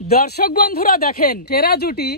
দর্শক বন্ধুরা দেখেন, সেরা জুটি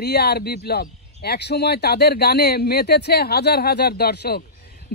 রিয়া আর বিপ্লব। এক সময় তাদের গানে মেতেছে হাজার হাজার দর্শক,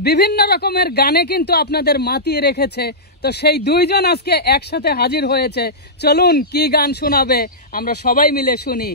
বিভিন্ন রকমের গানে কিন্তু আপনাদের মাতিয়ে রেখেছে। তো সেই দুইজন আজকে একসাথে হাজির হয়েছে। চলুন কি গান শোনাবে আমরা সবাই মিলে শুনি।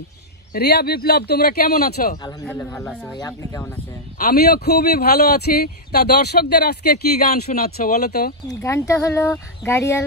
রিয়া, বিপ্লব, তোমরা কেমন আছো? আলহামদুলিল্লাহ ভালো আছি ভাই, আপনি কেমন আছেন? আমিও খুবই ভালো আছি। তা দর্শকদের আজকে কি গান শোনাচ্ছ বলো তো? গানটা হলো গাড়িয়াল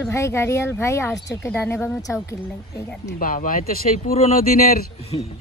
ভাই আর চোখে ডানে বামে চাউকিল্লাই। এই গান বাবা, এটা সেই পুরনো দিনের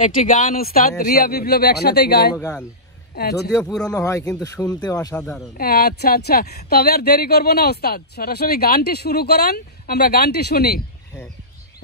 একটি গান। উস্তাদ রিয়া বিপ্লব একসাথে গায়, যদিও পুরনো হয় কিন্তু শুনতে অসাধারণ। আচ্ছা আচ্ছা, তবে আর দেরি করবো না ওস্তাদ, সরাসরি গানটি শুরু করান, আমরা গানটি শুনি।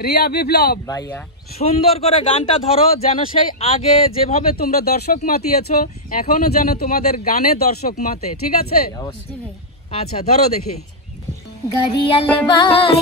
রিয়া, বিপ্লব ভাইয়া সুন্দর করে গানটা ধরো, যেন সেই আগে যেভাবে তোমরা দর্শক মাতিয়েছো এখনো যেন তোমাদের গানে দর্শক মাতে, ঠিক আছে? আচ্ছা ধরো দেখি। গাড়িয়াল ভাই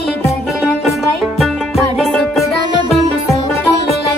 আরে চোখে ডানে বামে চাউকিল্লাই,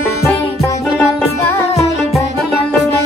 গাড়িয়াল ভাই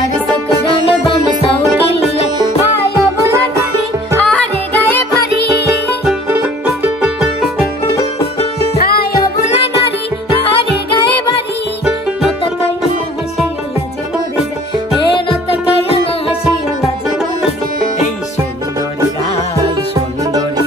আরে চোখে ডানে বামে চাউকিল্লাই, আয়া বলা গাড়ি আরে গায়ে বাড়ি, আয়া বলা গাড়ি আরে গায়ে বাড়ি, নতা কাইনা হাসি লাজে মরে যায়, এ নতা কাইনা হাসি লাজে মরে যায়। এই সুন্দরী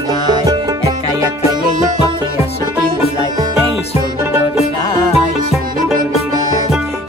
গায় একা একা এই পথে আসো কিল্লাই, এই সুন্দরী গায়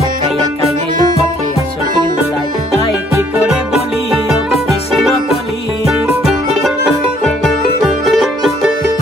একা একা এই পথে আসো কিল্লাই, তাই কি করে বলি ও কৃষ্ণ কলি,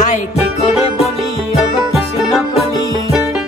তাই কি করে বলি ও কৃষ্ণ কলি,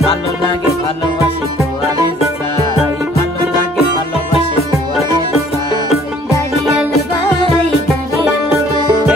ভালো লাগে ভালোবাসি তোমারে যাই, ভালো লাগে ভালোবাসি তোমারে যাই, গাড়িয়াল ভাই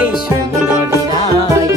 এই সুন্দরী গায়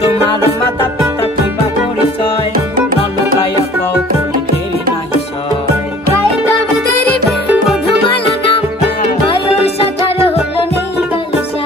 তোমার মাতা পিতা কিবা পরিচয়, নলকায়া কও কোন দেরি নাহি সয়, আয় তবে তেরি মধুমালা নাম, ভালোবাসা তার হলো নেই কালসা।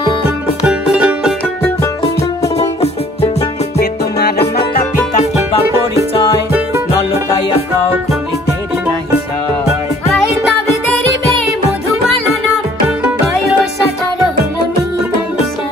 কে তোমার মাতা পিতা কিবা পরিচয়, নলকায়া কও কোন দেরি নাহি সয়, আয় তবে তেরি মধুমালা নাম, ভালোবাসা তার হলো নেই কালসা।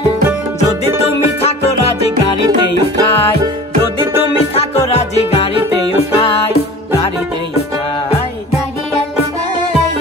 যদি তুমি থাকো রাজি গাড়িতে উঠাই, যদি তুমি থাকো রাজি গাড়িতে উঠাই, গাড়িতে উঠাই, গাড়িয়াল ভাই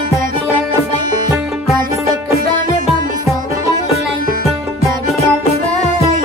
আর চোখে ডানে বামে চাউকিল্লাই, গাড়িয়াল ভাই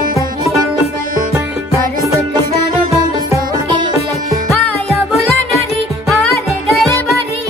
আর চোখে ডানে বামে চাউকিল্লাই, আয়া বলা নারী আরে গায়ে বাড়ি,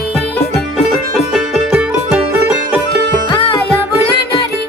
আয়া বলা নারী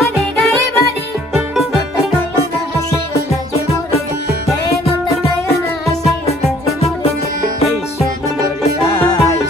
আরে গায়ে বাড়ি, নতা কাইনা হাসি লাজে মরে যায়, এ নতা কাইনা হাসি লাজে মরে যায়। এই সুন্দরী গায়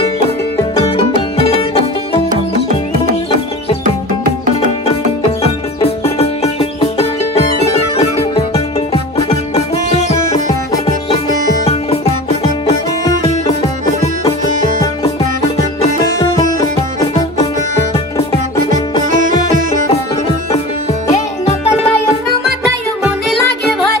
এ নতা কাইনা মাতায়ো মনে লাগে ভয়,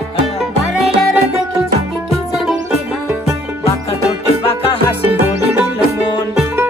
বারাইলারা দেখি যদি কি জানি কি হয়। বাঁকা ঠোঁটে বাঁকা হাসি গড়ি নিল মন,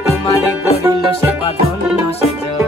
তোমারে গড়িল সে বাঁধন্য সেজন,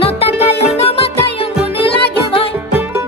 নতা কাইনা মাতায়ো মনে লাগে ভয়,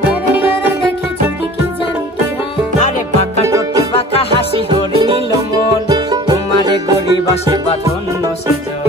বারাইলারা দেখি যদি কি জানি কি হয়। আরে বাঁকা ঠোঁটে বাঁকা হাসি গড়ি নিল মন, তোমারে গড়িব সে বাঁধন্য সেজন,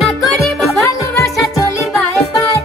না করিব ভালোবাসা চলি বাই বাই,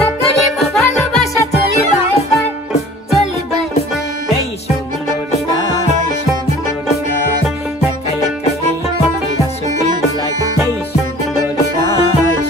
না করিব ভালোবাসা চলি বাই বাই, চলি বাই বাই। এই সুন্দরী গায় একা একা এই পথে আসো কিল্লাই, এই সুন্দরী গায়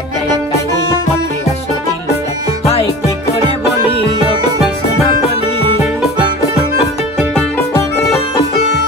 একা একা এই পথে আসো কিল্লাই, হাই কি করে বলি ও কৃষ্ণ কলি,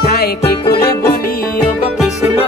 হাই কি করে বলি ও কৃষ্ণ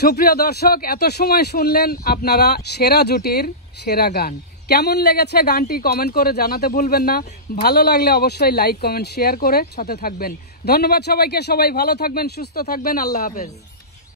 সুপ্রিয় দর্শক, এত সময় শুনলেন আপনারা সেরা জুটির সেরা গান। কেমন লেগেছে গানটি কমেন্ট করে জানাতে ভুলবেন না। ভালো লাগলে অবশ্যই লাইক কমেন্ট শেয়ার করে সাথে থাকবেন। ধন্যবাদ সবাইকে। সবাই ভালো থাকবেন, সুস্থ থাকবেন। আল্লাহ হাফেজ।